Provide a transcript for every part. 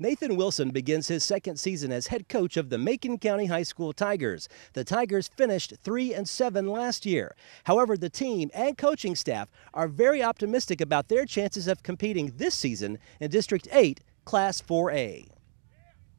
Nathan Wilson begins his second season as head coach of the Macon County High School Tigers. The Tigers finished 3-7 last year. However, the team and coaching staff are very optimistic about their chances of competing this season in District 8, Class 4A.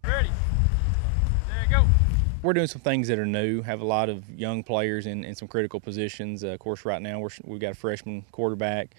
Ready. There you go. We're doing some things that are new, have a lot of young players in some critical positions. Of course, right now we've got a freshman quarterback.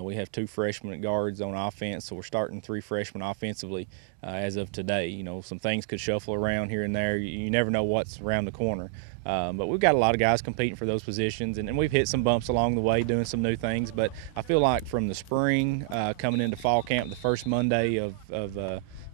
We have 2 freshmen at guards on offense, so we're starting 3 freshmen offensively as of today. You know, some things could shuffle around here and there. You never know what's around the corner. But we've got a lot of guys competing for those positions, and we've hit some bumps along the way doing some new things. But I feel like from the spring coming into fall camp, the first Monday of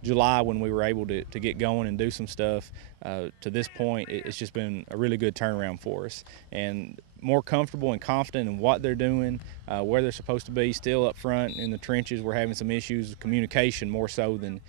July when we were able to get going and do some stuff, to this point it's just been a really good turnaround for us, and more comfortable and confident in what they're doing, where they're supposed to be. Still up front in the trenches, we're having some issues with communication more so than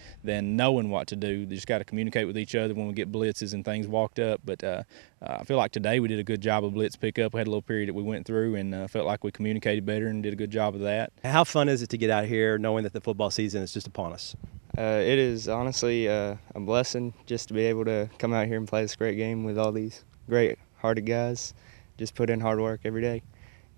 knowing what to do. They just got to communicate with each other when we get blitzes and things walked up. But I feel like today we did a good job of blitz pickup. We had a little period that we went through and felt like we communicated better and did a good job of that. How fun is it to get out here knowing that the football season is just upon us? It is honestly a blessing just to be able to come out here and play this great game with all these great-hearted guys. Just put in hard work every day,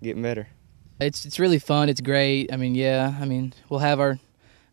getting better. It's really fun. It's great. We'll have our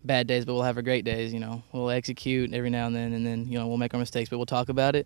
bad days, but we'll have our great days. You know, we'll execute every now and then we'll make our mistakes, but we'll talk about it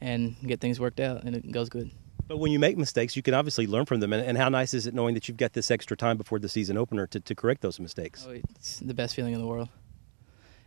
and get things worked out, and it goes good. But when you make mistakes, you can obviously learn from them. And how nice is it knowing that you've got this extra time before the season opener to correct those mistakes? Oh, it's the best feeling in the world.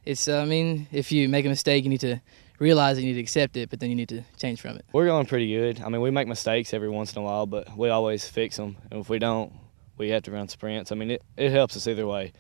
It's, if you make a mistake, you need to realize it, you need to accept it, but then you need to change from it. We're going pretty good. We make mistakes every once in a while, but we always fix them. And if we don't, we have to run sprints. It helps us either way.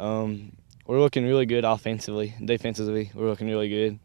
We're looking really good offensively. Defensively, we're looking really good.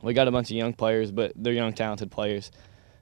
We got a bunch of young players, but they're young, talented players.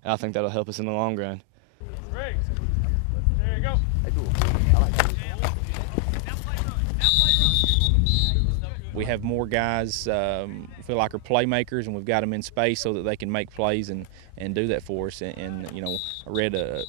And I think that'll help us in the long run. Ready. There you go. We have more guys feel like are playmakers, and we've got them in space so that they can make plays and do that for us. And you know, I read a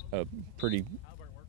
pretty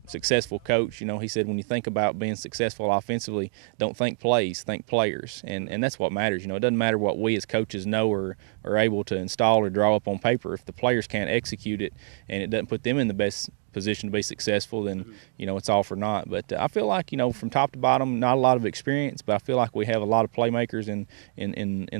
successful coach. You know, he said when you think about being successful offensively, don't think plays, think players. And that's what matters. You know, it doesn't matter what we as coaches know or are able to install or draw up on paper. If the players can't execute it and it doesn't put them in the best position to be successful, then you know it's all for naught. But I feel like, you know, from top to bottom, not a lot of experience, but I feel like we have a lot of playmakers in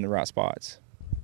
the right spots.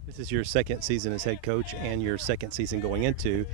This is your second season as head coach and your second season going into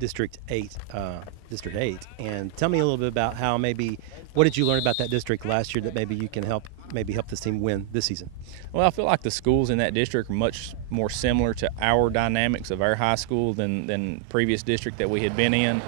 District 8. And tell me a little bit about what did you learn about that district last year that maybe you can help this team win this season? Well, I feel like the schools in that district are much more similar to our dynamics of our high school than previous district that we had been in.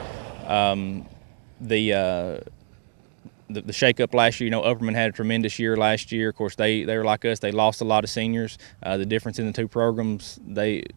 The shakeup last year, you know, Upperman had a tremendous year last year. Of course, they were like us. They lost a lot of seniors. The difference in the 2 programs,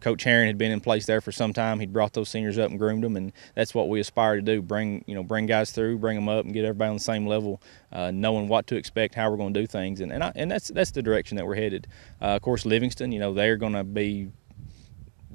Coach Herron had been in place there for some time. He'd brought those seniors up and groomed them, and that's what we aspire to do: bring guys through, bring them up, and get everybody on the same level, knowing what to expect, how we're going to do things, and that's the direction that we're headed. Of course, Livingston, you know, they're going to be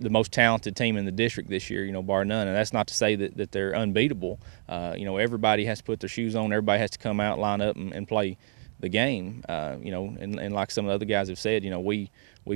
the most talented team in the district this year, you know, bar none. And that's not to say that they're unbeatable. You know, everybody has to put their shoes on. Everybody has to come out, line up, and play the game. You know, and like some of the other guys have said, you know, we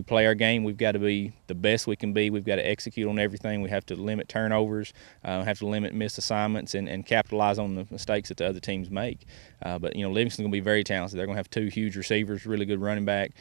play our game. We've got to be the best we can be. We've got to execute on everything. We have to limit turnovers, have to limit missed assignments, and capitalize on the mistakes that the other teams make. But, you know, Livingston's going to be very talented. They're going to have 2 huge receivers, really good running back.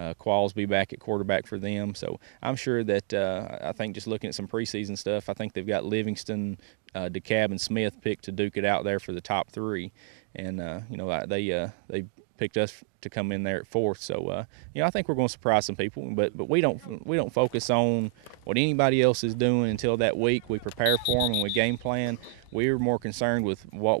Qualls be back at quarterback for them. So I'm sure that I think just looking at some preseason stuff, I think they've got Livingston, DeKalb, and Smith picked to duke it out there for the top 3. And, you know, they picked us to come in there at 4th. So, you know, I think we're going to surprise some people. But we don't focus on what anybody else is doing until that week. We prepare for them and we game plan. We're more concerned with what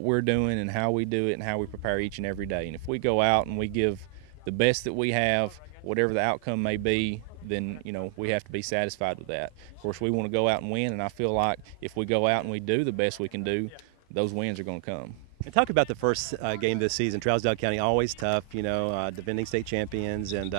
we're doing and how we do it and how we prepare each and every day. And if we go out and we give the best that we have, whatever the outcome may be, then, you know, we have to be satisfied with that. Of course, we want to go out and win, and I feel like if we go out and we do the best we can do, those wins are going to come. And talk about the first game this season. Trousdale County, always tough, you know, defending state champions. And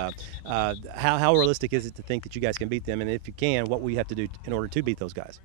how realistic is it to think that you guys can beat them? And if you can, what will you have to do in order to beat those guys?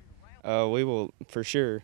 We will for sure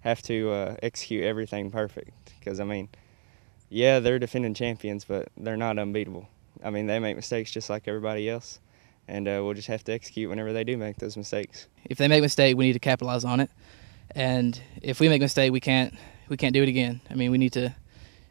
have to execute everything perfect because, yeah, they're defending champions, but they're not unbeatable. I mean, they make mistakes just like everybody else, and we'll just have to execute whenever they do make those mistakes. If they make a mistake, we need to capitalize on it, and if we make a mistake, we can't do it again. I mean, we need to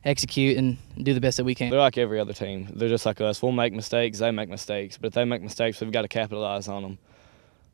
execute and do the best that we can. They're like every other team. They're just like us. We'll make mistakes, they make mistakes, but if they make mistakes, we've got to capitalize on them.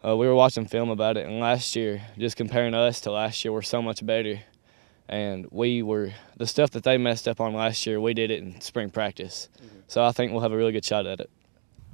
We were watching film about it, and last year, just comparing us to last year, we're so much better. And the stuff that they messed up on last year, we did it in spring practice. So I think we'll have a really good shot at it.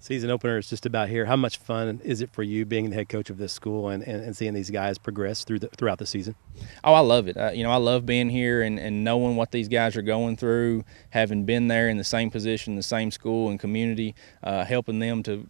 Season opener is just about here. How much fun is it for you being the head coach of this school and seeing these guys progress throughout the season? Oh, I love it. I love being here and knowing what these guys are going through, having been there in the same position, the same school and community, helping them to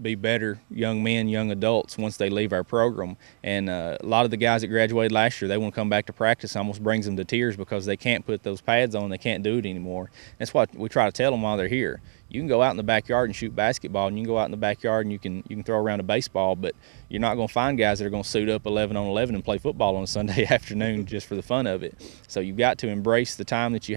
be better young men, young adults once they leave our program. And a lot of the guys that graduated last year, they want to come back to practice. Almost brings them to tears because they can't put those pads on. They can't do it anymore. That's what we try to tell them while they're here. You can go out in the backyard and shoot basketball, and you can go out in the backyard and you can throw around a baseball, but you're not going to find guys that are going to suit up 11 on 11 and play football on a Sunday afternoon just for the fun of it. So you've got to embrace the time that you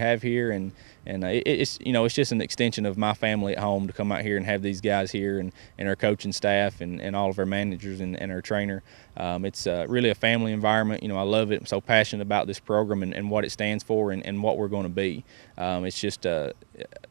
have here, and it's just an extension of my family at home to come out here and have these guys here and our coaching staff and all of our managers and our trainer. It's really a family environment. I love it. I'm so passionate about this program and what it stands for and what we're going to be. It's just a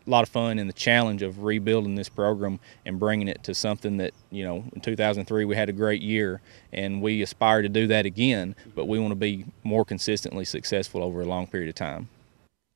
lot of fun, and the challenge of rebuilding this program and bringing it to something that, in 2003 we had a great year, and we aspire to do that again, but we want to be more consistently successful over a long period of time.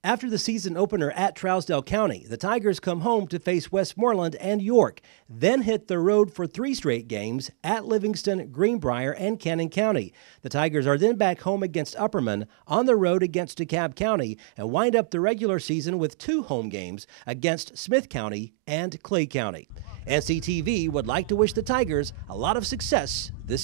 After the season opener at Trousdale County, the Tigers come home to face Westmoreland and York, then hit the road for 3 straight games at Livingston, Greenbrier, and Cannon County. The Tigers are then back home against Upperman, on the road against DeKalb County, and wind up the regular season with 2 home games against Smith County and Clay County. NCTV would like to wish the Tigers a lot of success this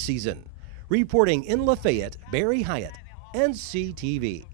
season. Reporting in Lafayette, Barry Hyatt, NCTV.